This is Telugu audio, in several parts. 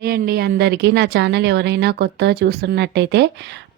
హాయ్ అండి అందరికీ. నా ఛానల్ ఎవరైనా కొత్తగా చూస్తున్నట్టయితే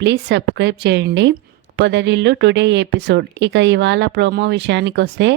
ప్లీజ్ సబ్స్క్రైబ్ చేయండి. పొదరిల్లు టుడే ఎపిసోడ్. ఇక ఇవాళ ప్రోమో విషయానికి వస్తే,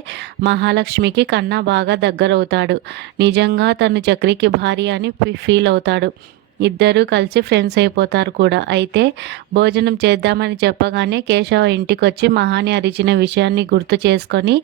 మహాలక్ష్మికి కన్నా బాగా దగ్గరవుతాడు. నిజంగా తను చక్రికి భార్య అని ఫీల్ అవుతాడు. ఇద్దరూ కలిసి ఫ్రెండ్స్ అయిపోతారు కూడా. అయితే భోజనం చేద్దామని చెప్పగానే కేశవ ఇంటికొచ్చి మహాని అరిచిన విషయాన్ని గుర్తు చేసుకొని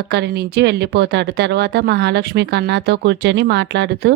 అక్కడి నుంచి వెళ్ళిపోతాడు. తర్వాత మహాలక్ష్మి కన్నాతో కూర్చొని మాట్లాడుతూ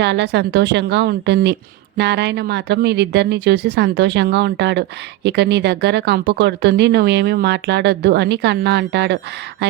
చాలా సంతోషంగా ఉంటుంది. నారాయణ మాత్రం వీరిద్దరిని చూసి సంతోషంగా ఉంటాడు. ఇక నీ దగ్గర కంపు కొడుతుంది, నువ్వేమీ మాట్లాడొద్దు అని కన్నా అంటాడు.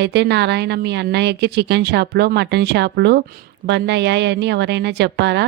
అయితే నారాయణ, మీ అన్నయ్యకి చికెన్ షాప్లో మటన్ షాపులు బంద్ అయ్యాయని ఎవరైనా చెప్పారా?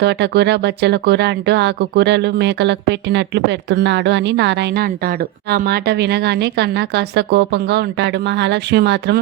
తోటకూర, బచ్చల కూర అంటూ ఆకుకూరలు మేకలకు పెట్టినట్లు పెడుతున్నాడు అని నారాయణ అంటాడు. ఆ మాట వినగానే కన్నా కాస్త కోపంగా ఉంటాడు. మహాలక్ష్మి మాత్రం,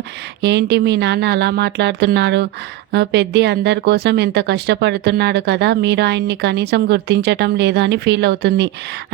ఏంటి మీ నాన్న అలా మాట్లాడుతున్నాడు? పెద్ది అందరి కోసం ఎంత కష్టపడుతున్నాడు కదా, మీరు ఆయన్ని కనీసం గుర్తించటం లేదు అని ఫీల్ అవుతుంది.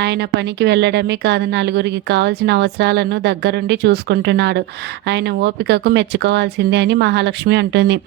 ఆయన పనికి వెళ్ళడమే కాదు, నలుగురికి కావాల్సిన అవసరాలను దగ్గరుండి చూసుకుంటున్నాడు. ఆయన ఓపికకు మెచ్చుకోవాల్సిందే అని మహాలక్ష్మి అంటుంది.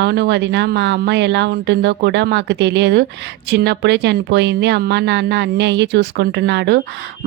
అవును వదిన, మా అమ్మ ఎలా ఉంటుందో కూడా మాకు తెలియదు. చిన్నప్పుడే చనిపోయింది. అమ్మ నాన్న అన్నీ అయ్యి చూసుకుంటున్నాడు.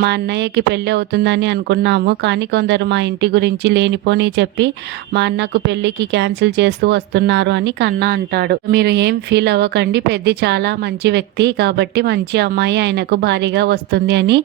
మా అన్నయ్యకి పెళ్ళి అవుతుందని అనుకున్నాము, కానీ కొందరు మా ఇంటి గురించి లేనిపోని చెప్పి మా అన్నకు పెళ్ళికి క్యాన్సిల్ చేస్తూ వస్తున్నారు అని కన్నా అంటాడు. మీరు ఏం ఫీల్ అవ్వకండి, పెద్ది చాలా మంచి వ్యక్తి కాబట్టి మంచి అమ్మాయి ఆయనకు భారీగా వస్తుంది అని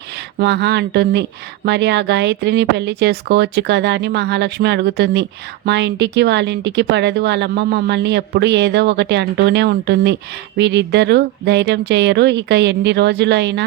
మహా అంటుంది. మరి ఆ గాయత్రిని పెళ్లి చేసుకోవచ్చు కదా అని మహాలక్ష్మి అడుగుతుంది. మా ఇంటికి వాళ్ళ ఇంటికి పడదు. వాళ్ళమ్మ మమ్మల్ని ఎప్పుడు ఏదో ఒకటి అంటూనే ఉంటుంది. వీరిద్దరూ ధైర్యం చేయరు. ఇక ఎన్ని రోజులైనా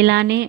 ఇలానే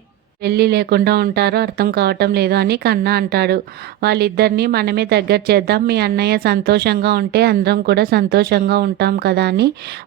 పెళ్ళి లేకుండా ఉంటారో అర్థం కావటం లేదు అని కన్నా అంటాడు. వాళ్ళిద్దరిని మనమే దగ్గర చేద్దాం, మీ అన్నయ్య సంతోషంగా ఉంటే అందరం కూడా సంతోషంగా ఉంటాం కదా అని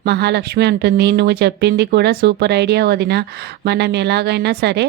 మహాలక్ష్మి అంటుంది. నువ్వు చెప్పింది కూడా సూపర్ ఐడియా వదిన, మనం ఎలాగైనా సరే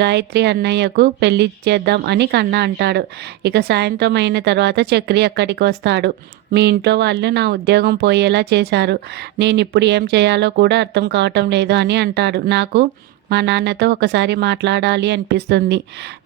గాయత్రి అన్నయ్యకు పెళ్లి చేద్దాం అని కన్నా అంటాడు. ఇక సాయంత్రం అయిన తర్వాత చక్రి అక్కడికి వస్తాడు. మీ ఇంట్లో వాళ్ళు నా ఉద్యోగం పోయేలా చేశారు, నేను ఇప్పుడు ఏం చేయాలో కూడా అర్థం కావటం లేదు అని అంటాడు. నాకు మా నాన్నతో ఒకసారి మాట్లాడాలి అనిపిస్తుంది,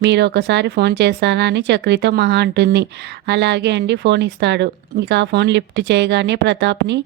మీరు ఒకసారి ఫోన్ చేస్తారా అని చక్రితో మహా అంటుంది. అలాగే అండి, ఫోన్ ఇస్తాడు. ఇక ఆ ఫోన్ లిఫ్ట్ చేయగానే ప్రతాప్ని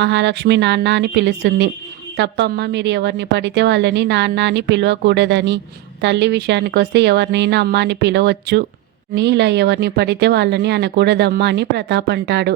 మహాలక్ష్మి నాన్న అని పిలుస్తుంది. తప్పమ్మ, మీరు ఎవరిని పడితే వాళ్ళని నాన్న అని పిలవకూడదని. తల్లి విషయానికి వస్తే ఎవరినైనా అమ్మ అని పిలవచ్చు, అని ఇలా ఎవరిని పడితే వాళ్ళని అనకూడదమ్మా అని ప్రతాప్ అంటాడు.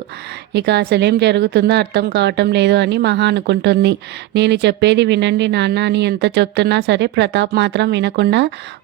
ఇక అసలేం జరుగుతుందో అర్థం కావటం లేదు అని మహా అనుకుంటుంది. నేను చెప్పేది వినండి నాన్న అని ఎంత చెప్తున్నా సరే ప్రతాప్ మాత్రం వినకుండా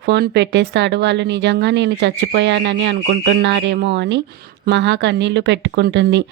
ఫోన్ పెట్టేస్తాడు. వాళ్ళు నిజంగా నేను చచ్చిపోయానని అనుకుంటున్నారేమో అని మహా కన్నీళ్లు పెట్టుకుంటుంది.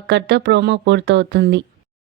అక్కడితో ప్రోమో పూర్తవుతుంది.